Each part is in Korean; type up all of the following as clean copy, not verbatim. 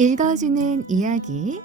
읽어주는 이야기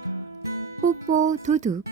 뽀뽀 도둑.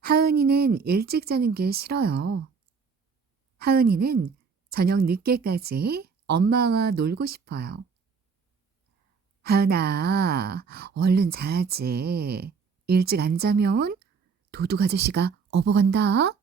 하은이는 일찍 자는 게 싫어요. 하은이는 저녁 늦게까지 엄마와 놀고 싶어요. 하은아, 얼른 자야지. 일찍 안 자면 도둑 아저씨가 업어간다.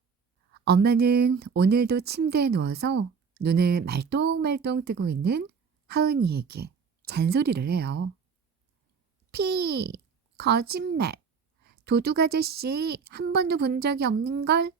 엄마는 오늘도 침대에 누워서 눈을 말똥말똥 뜨고 있는 하은이에게 잔소리를 해요. 피, 거짓말. 도둑 아저씨 한 번도 본 적이 없는걸?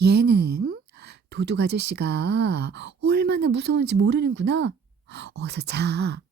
얘는 도둑 아저씨가 얼마나 무서운지 모르는구나. 어서 자.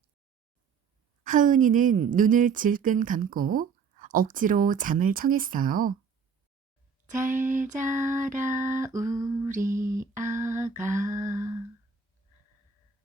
하은이는 눈을 질끈 감고 억지로 잠을 청했어요. 잘 자라 우리 아가,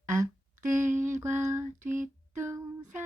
앞들과 뒷동산에.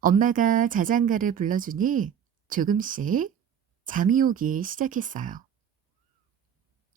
엄마가 자장가를 불러주니 조금씩 잠이 오기 시작했어요.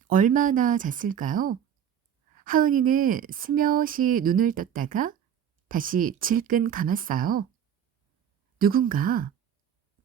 얼마나 잤을까요? 하은이는 스며시 눈을 떴다가 다시 질끈 감았어요. 누군가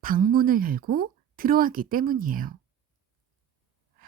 방문을 열고 들어왔기 때문이에요.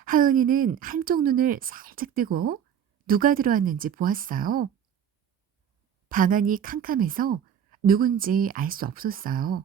하은이는 한쪽 눈을 살짝 뜨고 누가 들어왔는지 보았어요. 방 안이 캄캄해서 누군지 알 수 없었어요.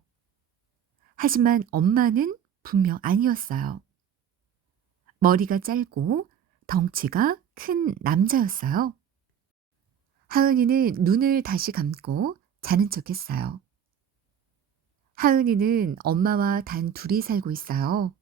하지만 엄마는 분명 아니었어요. 머리가 짧고 덩치가 큰 남자였어요. 하은이는 눈을 다시 감고 자는 척했어요. 하은이는 엄마와 단 둘이 살고 있어요.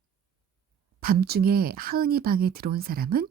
밤중에 하은이 방에 들어온 사람은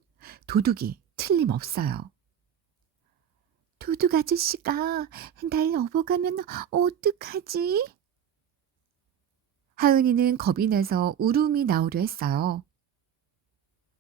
도둑이 틀림없어요. 도둑 아저씨가 날 업어가면 어떡하지? 하은이는 겁이 나서 울음이 나오려 했어요.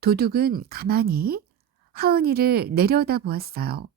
도둑은 가만히 하은이를 내려다 보았어요.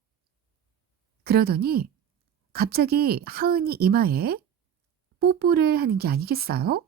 그러더니 갑자기 하은이 이마에 뽀뽀를 하는 게 아니겠어요?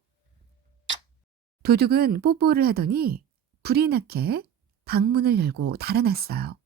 도둑은 뽀뽀를 하더니 불이 나게 방문을 열고 달아났어요.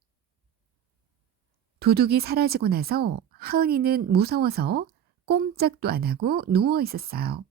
도둑이 사라지고 나서 하은이는 무서워서 꼼짝도 안 하고 누워 있었어요.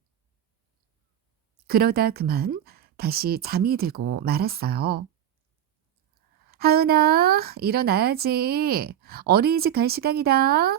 그러다 그만 다시 잠이 들고 말았어요. 하은아, 일어나야지. 어린이집 갈 시간이다.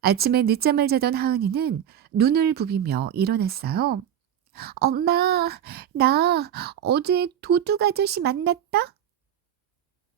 아침에 늦잠을 자던 하은이는 눈을 부비며 일어났어요. 엄마, 나 어제 도둑 아저씨 만났다?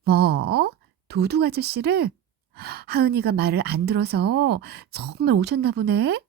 뭐? 도둑 아저씨를? 하은이가 말을 안 들어서 정말 오셨나 보네?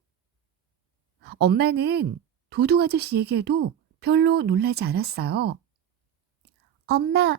엄마는 도둑 아저씨 얘기에도 별로 놀라지 않았어요. 엄마,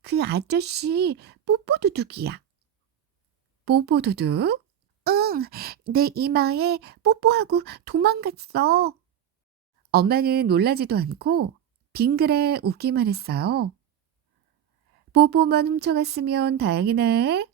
그 아저씨 뽀뽀도둑이야. 뽀뽀도둑? 응, 내 이마에 뽀뽀하고 도망갔어. 엄마는 놀라지도 않고 빙그레 웃기만 했어요. 뽀뽀만 훔쳐갔으면 다행이네.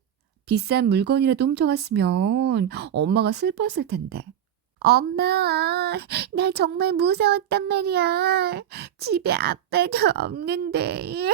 비싼 물건이라도 훔쳐갔으면 엄마가 슬펐을 텐데. 엄마, 나 정말 무서웠단 말이야. 집에 아빠도 없는데.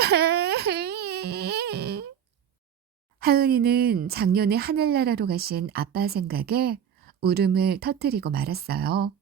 하은이는 작년에 하늘나라로 가신 아빠 생각에 울음을 터뜨리고 말았어요.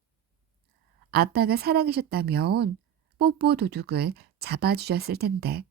아빠가 살아계셨다면 뽀뽀 도둑을 잡아주셨을 텐데.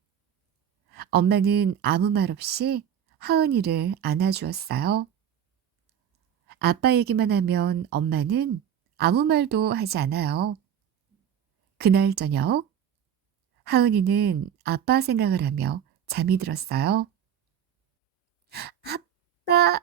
엄마는 아무 말 없이 하은이를 안아주었어요. 아빠 얘기만 하면 엄마는 아무 말도 하지 않아요. 그날 저녁 하은이는 아빠 생각을 하며 잠이 들었어요. 아빠,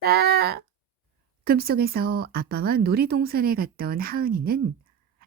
아빠. 꿈속에서 아빠와 놀이동산에 갔던 하은이는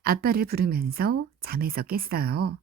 아빠를 부르면서 잠에서 깼어요.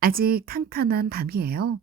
아직 캄캄한 밤이에요.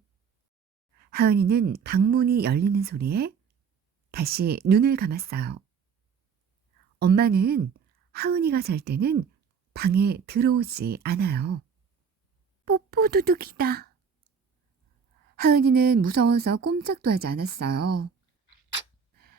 하은이는 방문이 열리는 소리에 다시 눈을 감았어요. 엄마는 하은이가 잘 때는 방에 들어오지 않아요. 뽀뽀도둑이다. 하은이는 무서워서 꼼짝도 하지 않았어요.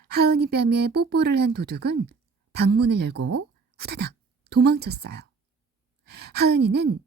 하은이 뺨에 뽀뽀를 한 도둑은 방문을 열고 후다닥 도망쳤어요. 하은이는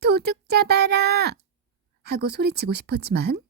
도둑 잡아라 하고 소리치고 싶었지만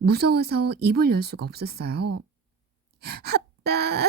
무서워서 입을 열 수가 없었어요. 아빠,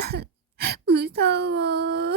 무서워.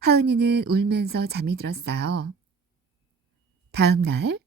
하은이는 울면서 잠이 들었어요. 다음 날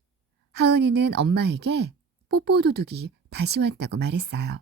하은이는 엄마에게 뽀뽀도둑이 다시 왔다고 말했어요.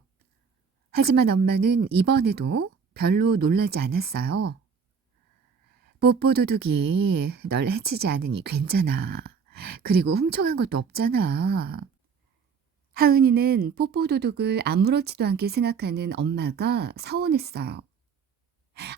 하지만 엄마는 이번에도 별로 놀라지 않았어요. 뽀뽀도둑이 널 해치지 않으니 괜찮아. 그리고 훔쳐간 것도 없잖아. 하은이는 뽀뽀도둑을 아무렇지도 않게 생각하는 엄마가 서운했어요.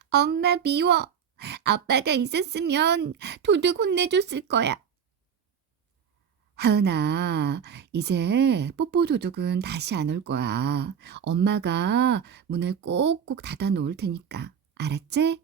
엄마 미워. 아빠가 있었으면 도둑 혼내줬을 거야. 하은아, 이제 뽀뽀도둑은 다시 안 올 거야. 엄마가 문을 꼭꼭 닫아 놓을 테니까. 알았지?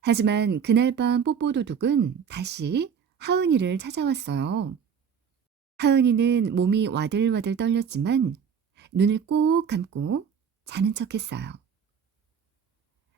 하지만 그날 밤 뽀뽀도둑은 다시 하은이를 찾아왔어요. 하은이는 몸이 와들와들 떨렸지만 눈을 꼭 감고 자는 척했어요.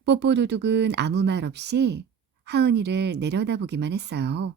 뽀뽀도둑은 아무 말 없이 하은이를 내려다보기만 했어요.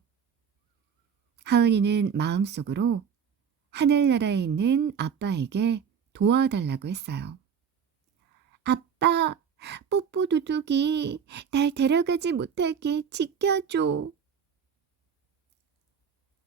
하은이는 마음속으로 하늘나라에 있는 아빠에게 도와달라고 했어요. 아빠, 뽀뽀도둑이 날 데려가지 못하게 지켜줘.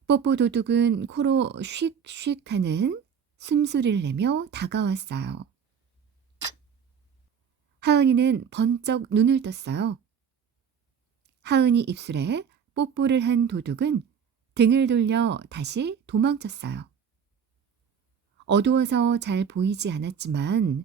뽀뽀도둑은 코로 휙휙 하는 숨소리를 내며 다가왔어요. 하은이는 번쩍 눈을 떴어요. 하은이 입술에 뽀뽀를 한 도둑은 등을 돌려 다시 도망쳤어요. 어두워서 잘 보이지 않았지만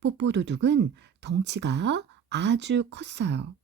뽀뽀도둑은 덩치가 아주 컸어요.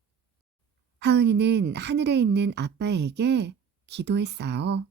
하은이는 하늘에 있는 아빠에게 기도했어요.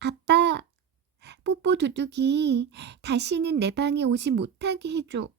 아빠, 뽀뽀도둑이 다시는 내 방에 오지 못하게 해줘.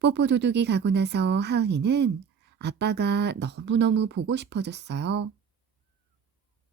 뽀뽀도둑이 가고 나서 하은이는 아빠가 너무너무 보고 싶어졌어요.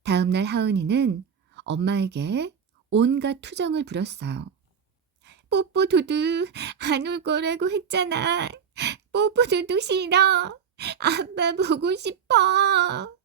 다음 날 하은이는 엄마에게 온갖 투정을 부렸어요. 뽀뽀도둑 안 올 거라고 했잖아. 뽀뽀도둑 싫어. 아빠 보고 싶어.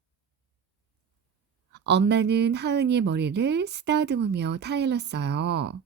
엄마는 하은이의 머리를 쓰다듬으며 타일렀어요.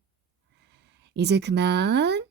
이제 그만.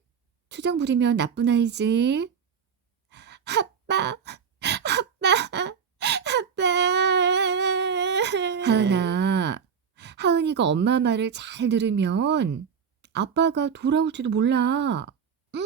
투정 부리면 나쁜 아이지. 아빠, 아빠, 아빠. 하은아, 하은이가 엄마 말을 잘 들으면 아빠가 돌아올지도 몰라. 응?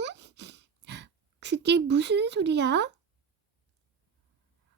그게 무슨 소리야?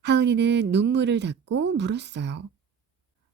하은이는 눈물을 닦고 물었어요.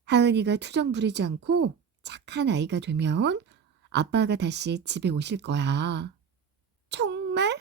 하은이가 투정 부리지 않고 착한 아이가 되면 아빠가 다시 집에 오실 거야. 정말?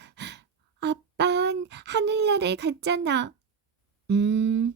아빤 하늘나라에 갔잖아. 음,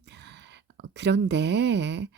그런데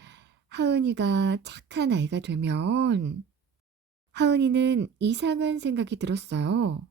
하은이가 착한 아이가 되면 하은이는 이상한 생각이 들었어요.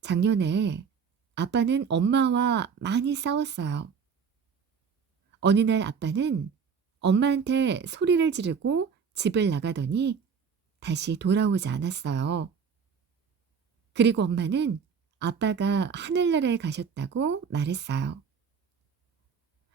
작년에 아빠는 엄마와 많이 싸웠어요. 어느 날 아빠는 엄마한테 소리를 지르고 집을 나가더니 다시 돌아오지 않았어요. 그리고 엄마는 아빠가 하늘나라에 가셨다고 말했어요.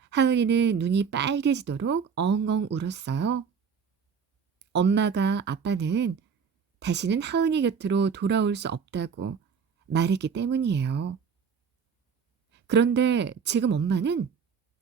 하은이는 눈이 빨개지도록 엉엉 울었어요. 엄마가 아빠는 다시는 하은이 곁으로 돌아올 수 없다고 말했기 때문이에요. 그런데 지금 엄마는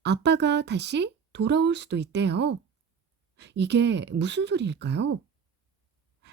아빠가 다시 돌아올 수도 있대요. 이게 무슨 소리일까요?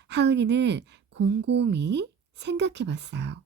하은이는 곰곰이 생각해 봤어요.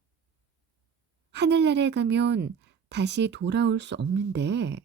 하늘나라에 가면 다시 돌아올 수 없는데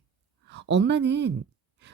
엄마는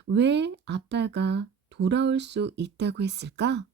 왜 아빠가 돌아올 수 있다고 했을까?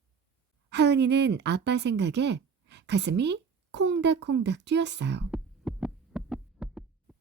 하은이는 아빠 생각에 가슴이 콩닥콩닥 뛰었어요.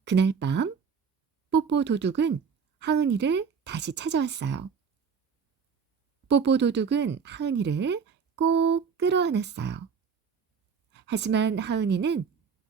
그날 밤 뽀뽀도둑은 하은이를 다시 찾아왔어요. 뽀뽀도둑은 하은이를 꼭 끌어안았어요. 하지만 하은이는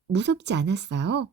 무섭지 않았어요.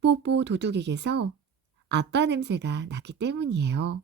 뽀뽀도둑에게서 아빠 냄새가 나기 때문이에요.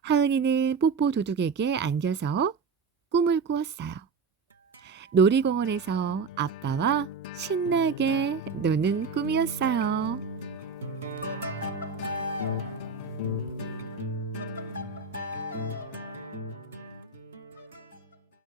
하은이는 뽀뽀도둑에게 안겨서 꿈을 꾸었어요. 놀이공원에서 아빠와 신나게 노는 꿈이었어요.